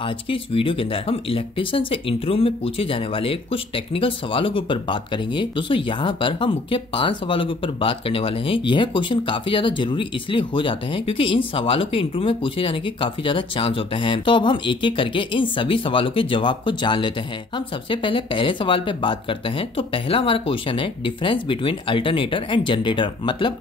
आज के इस वीडियो के अंदर हम इलेक्ट्रिशियन से इंटरव्यू में पूछे जाने वाले कुछ टेक्निकल सवालों के ऊपर बात करेंगे। दोस्तों यहाँ पर हम मुख्य 5 सवालों के ऊपर बात करने वाले हैं। यह क्वेश्चन काफी ज्यादा जरूरी इसलिए हो जाते हैं क्योंकि इन सवालों के इंटरव्यू में पूछे जाने के काफी ज्यादा चांस होते हैं। तो अब हम एक एक करके इन सभी सवालों के जवाब को जान लेते हैं। हम सबसे पहले सवाल पे बात करते हैं। तो पहला हमारा क्वेश्चन है difference between alternator and generator, मतलब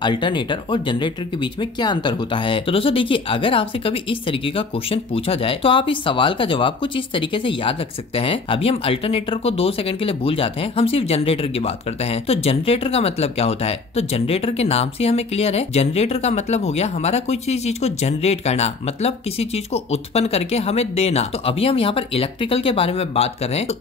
अल्टरनेटर और जनरेटर के बीच में क्या अंतर होता है। तो दोस्तों देखिए, अगर आपसे कभी इस तरीके का क्वेश्चन पूछा जाए तो आप इस सवाल का जवाब कुछ इस तरीके से याद रख सकते हैं। अभी हम अल्टरनेटर को 2 सेकंड के लिए भूल जाते हैं, हम सिर्फ जनरेटर की बात करते हैं। तो जनरेटर का मतलब क्या होता है, तो जनरेटर के नाम से हमें क्लियर है। जनरेटर का मतलब हो गया हमारा किसी चीज को जनरेट करना, मतलब किसी चीज को उत्पन्न करके हमें देना। तो अभी हम यहाँ पर इलेक्ट्रिकल के बारे में बात कर रहे हैं, तो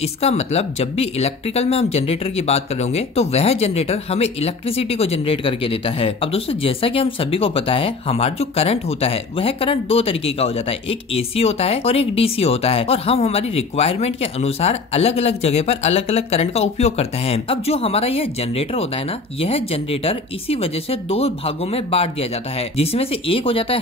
इसका मतलब जब भी इलेक्ट्रिकल में हम जनरेटर की बात कर रहे होंगे तो वह जनरेटर हमें इलेक्ट्रिसिटी को जनरेट करके देता है। अब दोस्तों जैसा कि हम सभी को पता है, हमारा जो करंट होता है वह करंट 2 तरीके का हो जाता है, एक एसी होता है और एक डीसी होता है। और हम हमारी रिक्वायरमेंट के अनुसार अलग अलग जगह पर अलग अलग करंट का उपयोग करते हैं। अब जो हमारा यह जनरेटर होता है ना, यह जनरेटर इसी वजह से 2 भागों में बांट दिया जाता है, जिसमें से एक हो जाता है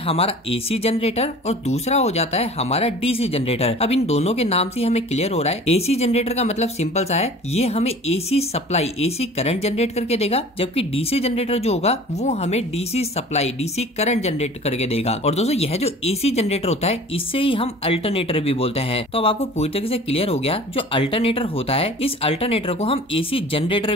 हमारा एसी जनरेटर और दूसरा हो जाता है हमारा डीसी जनरेटर। अब इन दोनों के नाम से हमें क्लियर हो रहा है, एसी जनरेटर का मतलब सिंपल सा है, ये हमें AC supply, AC current generate करके देगा, जबकि डीसी जनरेटर जो होगा वो हमें DC supply, DC current generate करके देगा। और दोस्तों यह जो एसी जनरेटर होता है इससे ही हम अल्टरनेटर भी बोलते हैं। तो अब आपको पूरी तरीके से क्लियर हो गया, जो अल्टरनेटर होता है इस अल्टरनेटर को हम एसी जनरेटर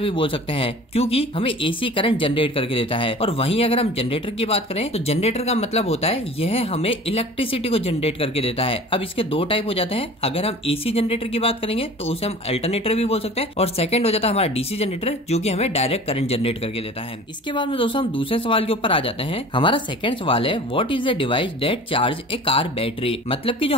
भी बोल सकते हैं, क्योंकि हमें एसी करंट जनरेट करके देता है। और वहीं अगर हम जनरेटर की बात करें तो जनरेटर का मतलब होता है यह हमें इलेक्ट्रिसिटी को जनरेट करके देता है। अब इसके 2 टाइप हो जाते हैं, अगर हम एसी जनरेटर की बात करेंगे तो उसे हम अल्टरनेटर भी बोल सकते हैं, और सेकंड हो जाता है हमारा डीसी जनरेटर जो कि हमें डायरेक्ट करंट जनरेट करके देता है। इसके बाद में दोस्तों हम दूसरे सवाल के ऊपर आ जाते हैं। हमारा सेकंड सवाल है what is the device that charge A car battery, मतलब कि जो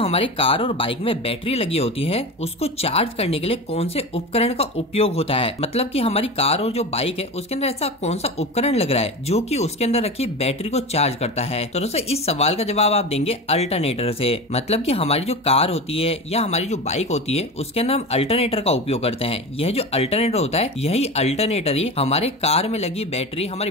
हमारी कार और बाइक में बैटरी लगी होती है उसको चार्ज करने के लिए कौन से उपकरण का उपयोग होता है। मतलब कि हमारी कार और जो बाइक है उसके अंदर ऐसा कौन सा उपकरण लग रहा है जो कि उसके अंदर रखी बैटरी को चार्ज करता है। तो दोस्तों इस सवाल का जवाब आप देंगे अल्टरनेटर से, मतलब कि हमारी जो कार होती है या हमारी जो बाइक होती है उसके अंदर हम अल्टरनेटर का उपयोग करते हैं। यह जो अल्टरनेटर होता है यही अल्टरनेटर ही हमारे कार में लगी बैटरी, हमारी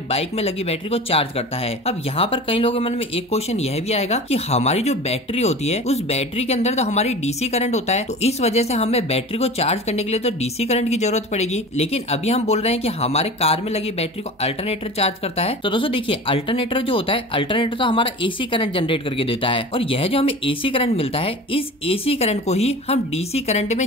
बाइक में लगी बैटरी को चार्ज करता है। अब यहाँ पर कई लोगों के मन में एक क्वेश्चन यह भी आएगा कि हमारी जो बैटरी होती है उस बैटरी के अंदर तो हमारी डीसी करंट होता है, तो इस वजह से हमें बैटरी को चार्ज करने के लिए तो डीसी करंट की जरूरत पड़ेगी। लेकिन अभी हम बोल रहे हैं कि हमारे कार में लगी बैटरी को अल्टरनेटर चार्ज करता है। तो दोस्तों देखिए, अल्टरनेटर जो होता है, अल्टरनेटर तो हमारा एसी करंट जनरेट करके देता है, और यह जो हमें एसी करंट मिलता है इस एसी करंट को ही हम डीसी करंट में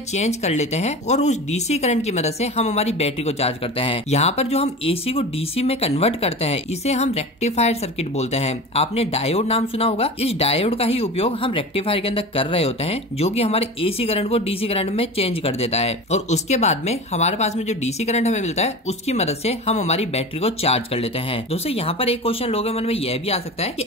चेंज कर लेते हैं, और उस डीसी करंट की मदद से हम हमारी बैटरी को चार्ज करते हैं। यहाँ पर जो हम एसी को डीसी में कन्वर्ट करते हैं इसे हम रेक्टिफायर सर्किट बोलते हैं। आपने डायोड नाम सुना होगा, इस डायोड का ही उपयोग हम रेक्टिफायर के अंदर कर रहे होते हैं, जो कि हमारे एसी करंट को डीसी करंट में चेंज कर देता है। और उसके बाद में हमारे पास में जो डीसी करंट हमें मिलता है उसकी मदद से हम हमारी बैटरी को चार्ज कर लेते हैं। दोस्तों यहाँ पर एक क्वेश्चन लोगों के मन में यह भी आ सकता है कि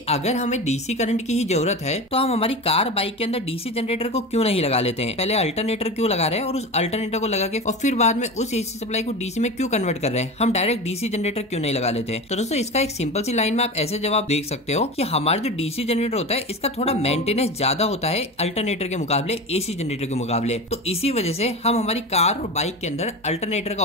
अगर हमें डीसी करंट की ही जरूरत है तो हम हमारी कार बाइक के अंदर डीसी जनरेटर को क्यों नहीं लगा लेते हैं, पहले अल्टरनेटर क्यों लगा रहे हैं और उस अल्टरनेटर को लगा के और फिर बाद में उस एसी सप्लाई को डीसी में क्यों कन्वर्ट कर रहे हैं, हम डायरेक्ट डीसी जनरेटर क्यों नहीं लगा लेते। तो दोस्तों इसका एक सिंपल सी लाइन में आप ऐसे जवाब देख सकते हो कि हमारा जो डीसी जनरेटर होता है इसका थोड़ा मेंटेनेंस ज्यादा होता है अल्टरनेटर के मुकाबले, एसी जनरेटर के मुकाबले। तो इसी वजह से हम हमारी कार और बाइक के अंदर अल्टरनेटर का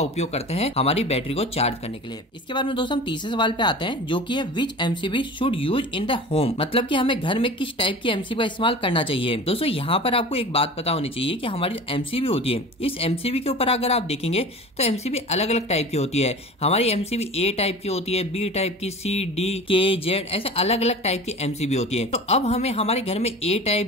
उपयोग करते हैं हमारी बैटरी को चार्ज करने के लिए। इसके बाद में दोस्तों हम तीसरे सवाल पे आते हैं, जो कि है which MCB should use in the home, मतलब कि हमें घर में किस टाइप की एमसीबी का इस्तेमाल करना चाहिए। दोस्तों यहाँ पर आपको एक बात पता होनी चाहिए कि हमारी जो एमसीबी होती है इस एमसीबी के ऊपर अगर आप देखेंगे तो एमसीबी अलग अलग टाइप की होती है। हमारी एमसीबी ए टाइप की होती है, बी टाइप की, सी, डी, के, जेड, ऐसे अलग अलग टाइप की एमसीबी होती है। तो अब हमें हमारे घर में ए टाइप,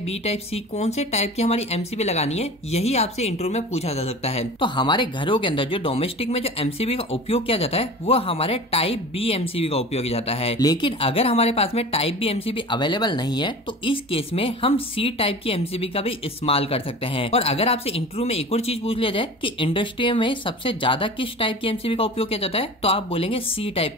बी टाइप, सी कौन से टाइप की हमारी एमसीबी लगानी है, यही आपसे इंटरव्यू में पूछा जा सकता है। तो हमारे घरों के अंदर जो डोमेस्टिक में जो एमसीबी का उपयोग किया जाता है वो हमारे टाइप बी एमसीबी का उपयोग किया जाता है। लेकिन अगर हमारे पास में टाइप बी एमसीबी अवेलेबल नहीं है तो इस केस में हम सी टाइप की एमसीबी का भी इस्तेमाल कर सकते हैं। और अगर आपसे इंटरव्यू में एक और चीज पूछ लिया जाए कि इंडस्ट्री में सबसे ज्यादा किस टाइप की एमसीबी का उपयोग किया जाता है, तो आप बोलेंगे सी टाइप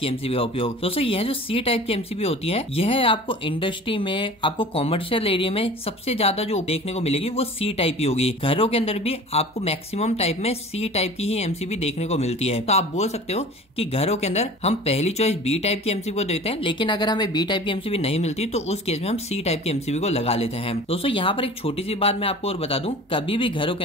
की एमसीबी का उपयोग। दोस्तों यह जो सी टाइप की एमसीबी होती है यह आपको इंडस्ट्री में, आपको कॉमर्शियल एरिया में सबसे ज्यादा जो देखने को मिलेगी वो सी टाइप की होगी। घरों के अंदर भी आपको मैक्सिमम टाइप में सी टाइप की ही एमसीबी देखने को मिलती है। तो आप बोल सकते हो कि घरों के अंदर हम पहली चॉइस बी टाइप की एमसीबी को देते हैं, लेकिन अगर हमें बी टाइप की एमसीबी नहीं मिलती तो उस केस में हम सी टाइप की एमसीबी को लगा लेते हैं। दोस्तों यहाँ पर एक छोटी सी बात मैं आपको और बता दूं, कभी भी घरों के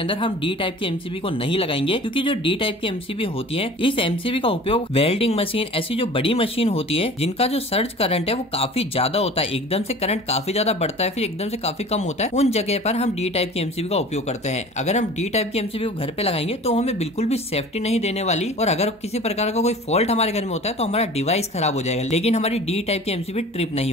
अंदर हम डी टाइप की एमसीबी को नहीं लगाएंगे, क्योंकि जो डी टाइप की एमसीबी होती है इस एमसीबी का उपयोग वेल्डिंग मशीन, ऐसी जो बड़ी मशीन होती है जिनका जो सर्ज करंट है वो काफी ज्यादा होता है, एकदम से करंट काफी ज्यादा बढ़ता है फिर एकदम से काफी कम होता है, उन जगह पर हम डी टाइप की एमसीबी का उपयोग करते हैं। अगर हम डी टाइप की एमसीबी को घर पे लगाएंगे तो हमें बिल्कुल भी सेफ्टी नहीं देने वाली, और अगर किसी प्रकार का कोई फॉल्ट हमारे घर में होता है तो हमारा डिवाइस खराब हो जाएगा, लेकिन हमारी डी टाइप की एमसीबी ट्रिप नहीं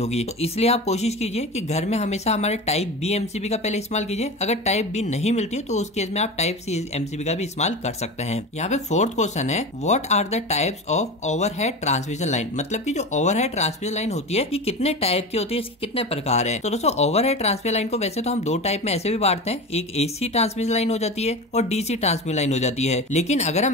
होगी। तो इसलिए आप कोशिश कीजिए कि घर में हमेशा हमारे टाइप बी एमसीबी का पहले इस्तेमाल कीजिए। अगर टाइप बी नहीं मिलती है तो उस केस में आप टाइप सी एमसीबी का भी इस्तेमाल कर सकते हैं। यहाँ पे फोर्थ क्वेश्चन है, what are the types of overhead transmission line. मतलब कि जो ओवरहेड ट्रांसमिशन लाइन होती है ये कितने टाइप की होती है, इसके कितने प्रकार है। तो दोस्तों ओवरहेड ट्रांसमिशन लाइन को वैसे तो हम दो टाइप में ऐसे भी बांटते हैं, एक एसी ट्रांसमिशन लाइन हो जाती है और डीसी ट्रांसमिशन लाइन हो जाती है। लेकिन अगर हम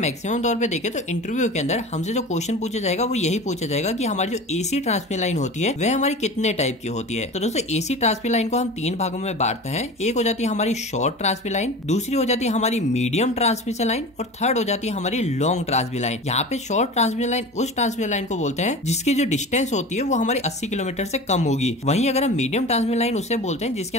मैक्सिमम तौर पे देखें तो इंटरव्यू के अंदर हमसे जो क्वेश्चन पूछा जाएगा वो यही पूछा जाएगा कि हमारी जो एसी ट्रांसमिशन लाइन होती है वह हमारी कितने टाइप की होती है। तो दोस्तों एसी ट्रांसमिशन लाइन को हम तीन भागों में बांटते हैं। एक हो जाती है हमारी शॉर्ट ट्रांसमिशन लाइन, दूसरी हो जाती है हमारी मीडियम ट्रांसमिशन लाइन और थर्ड हो जाती है हमारी लॉन्ग ट्रांसमिशन लाइन। यहाँ पे शॉर्ट ट्रांसमिशन लाइन उस ट्रांसमिशन लाइन को बोलते हैं जिसकी जो डिस्टेंस होती है वो हमारी 80 किलोमीटर से कम होगी। वहीं अगर हम मीडियम ट्रांसमिशन लाइन उसे बोलते हैं जिसके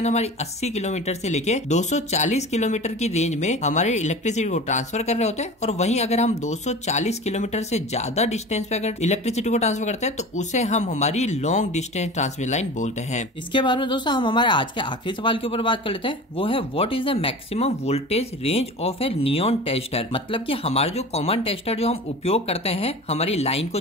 अंदर हमारी 80 किलोमीटर से लेके 240 किलोमीटर की रेंज में हमारे इलेक्ट्रिसिटी को ट्रांसफर कर रहे होते हैं। और वहीं अगर हम 240 किलोमीटर से ज्यादा डिस्टेंस पे अगर इलेक्ट्रिसिटी को ट्रांसफर करते हैं तो उसे हम हमारी लॉन्ग डिस्टेंस ट्रांसमिशन लाइन बोलते हैं। इसके बाद में दोस्तों हम हमारे आज के आखिरी सवाल के ऊपर बात कर लेते हैं, वो है what is the maximum voltage range of A neon tester. मतलब कि हमारा जो कॉमन टेस्टर जो हम उपयोग करते हैं हमारी लाइन को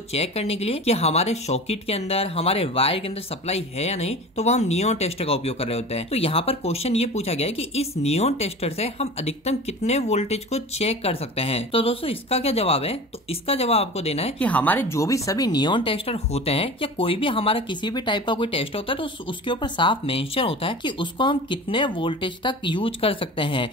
चेक करने के लिए कि हमारे सॉकेट के अंदर हमारे वायर के अंदर सप्लाई है या नहीं, तो वो हम नियॉन टेस्टर का उपयोग कर रहे होते हैं। तो यहाँ पर क्वेश्चन ये पूछा गया है कि इस नियॉन टेस्टर से हम अधिकतम कितने वोल्टेज को चेक कर सकते हैं। तो दोस्तों इसका क्या जवाब है, तो इसका जवाब आपको देना है कि हमारे जो भी सभी नियॉन टेस्टर होते हैं या कोई भी हमारा किसी भी टाइप का कोई टेस्ट होता है तो उसके ऊपर साफ मेंशन होता है कि उसको हम कितने वोल्टेज तक यूज कर सकते हैं।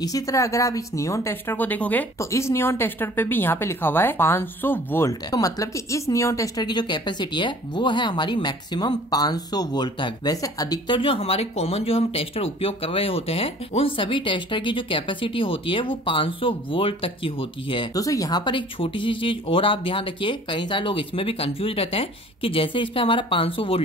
इसी तरह अगर आप इस नियॉन टेस्टर को देखोगे तो इस नियॉन टेस्टर पे भी यहाँ पे लिखा हुआ है 500 वोल्ट। तो मतलब कि इस नियॉन टेस्टर की जो कैपेसिटी है वो है हमारी मैक्सिमम 500 वोल्ट तक। वैसे अधिकतर जो हमारे कॉमन जो हम टेस्टर उपयोग कर रहे होते हैं उन सभी टेस्टर की जो कैपेसिटी होती है वो 500 वोल्ट तक की होती है। दोस्तों यहाँ पर एक छोटी सी चीज और आप ध्यान रखिए, कई सारे लोग इसमें भी कंफ्यूज रहते हैं कि जैसे इस पे हमारा 500 वोल्ट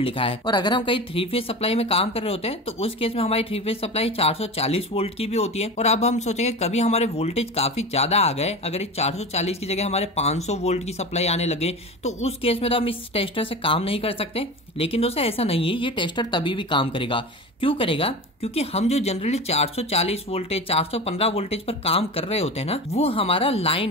लिखा है और अगर हम कहीं 3 फेज सप्लाई में काम कर रहे होते हैं तो उस केस में हमारी 3 फेज सप्लाई 440 वोल्ट की भी होती है। और अब हम सोचेंगे कभी हमारे वोल्टेज काफी ज्यादा आ गए, अगर इस 440 की जगह हमारे 500 वोल्ट की सप्लाई आने लगे तो उस केस में तो हम इस टेस्टर से काम नहीं कर सकते। लेकिन दोस्तों ऐसा नहीं है, ये टेस्टर तभी भी काम करेगा। क्यों करेगा? क्योंकि हम जो जनरली 440 वोल्टेज 415 वोल्टेज पर काम कर रहे होते हैं ना वो हमारा लाइन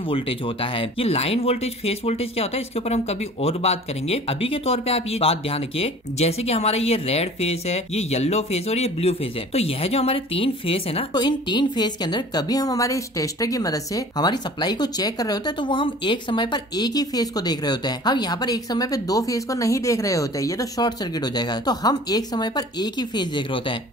वोल्टेज होता है। ये लाइन वोल्टेज फेस वोल्टेज क्या होता है इसके ऊपर हम कभी और बात करेंगे। अभी के तौर पे आप ये बात ध्यान रखिए, जैसे कि हमारा ये रेड फेस है, ये येलो फेस और ये ब्लू फेस है, तो यह जो हमारे 3 फेस है ना, तो इन 3 फेस के अंदर कभी हम हमारे इस टेस्टर की मदद से हमारी सप्लाई को चेक कर रहे होते हैं तो वो हम एक समय पर एक ही फेस को देख रहे होते हैं। हम यहाँ पर एक समय पर 2 फेस को नहीं देख रहे होते हैं, ये तो शॉर्ट सर्किट हो जाएगा। तो हम एक समय पर एक ही फेस देख रहे होते हैं,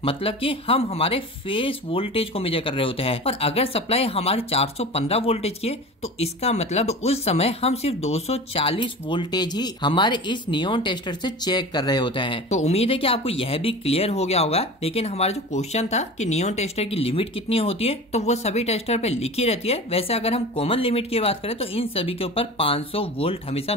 मतलब कि हम हमारे फेस वोल्टेज को मेजर कर रहे होते हैं। और अगर सप्लाई हमारे 415 वोल्टेज की है तो इसका मतलब उस समय हम सिर्फ 240 वोल्टेज ही हमारे इस नियॉन टेस्टर से चेक कर रहे होते हैं। तो उम्मीद है कि आपको यह भी क्लियर हो गया होगा। लेकिन हमारा जो क्वेश्चन था कि नियॉन टेस्टर की लिमिट कितनी होती है तो वो सभी टेस्टर पे लिखी रहती है। वैसे अगर हम कॉमन लिमिट की बात करें तो इन सभी के ऊपर 500 वोल्ट हमेशा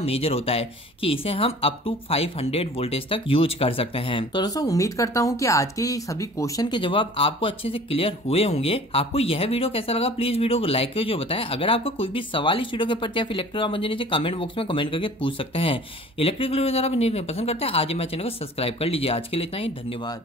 मेजर होता है कि इसे हम अप टू 500 वोल्टेज तक यूज कर सकते हैं। तो दोस्तों उम्मीद करता हूँ कि आज के सभी क्वेश्चन के जवाब आपको अच्छे से क्लियर हुए होंगे। आपको यह वीडियो कैसा लगा प्लीज वीडियो को लाइक करिए, जो बताएं। अगर आपको कोई भी सवाल इस वीडियो के प्रति या फिर इलेक्ट्रिकल इंजीनियरिंग से कमेंट बॉक्स में कमेंट करके पूछ सकते हैं। इलेक्ट्रिकल वीडियो अगर आप नहीं पसंद करते हैं आज हमारे चैनल को सब्सक्राइब कर लीजिए। आज के लिए इतना ही, धन्यवाद।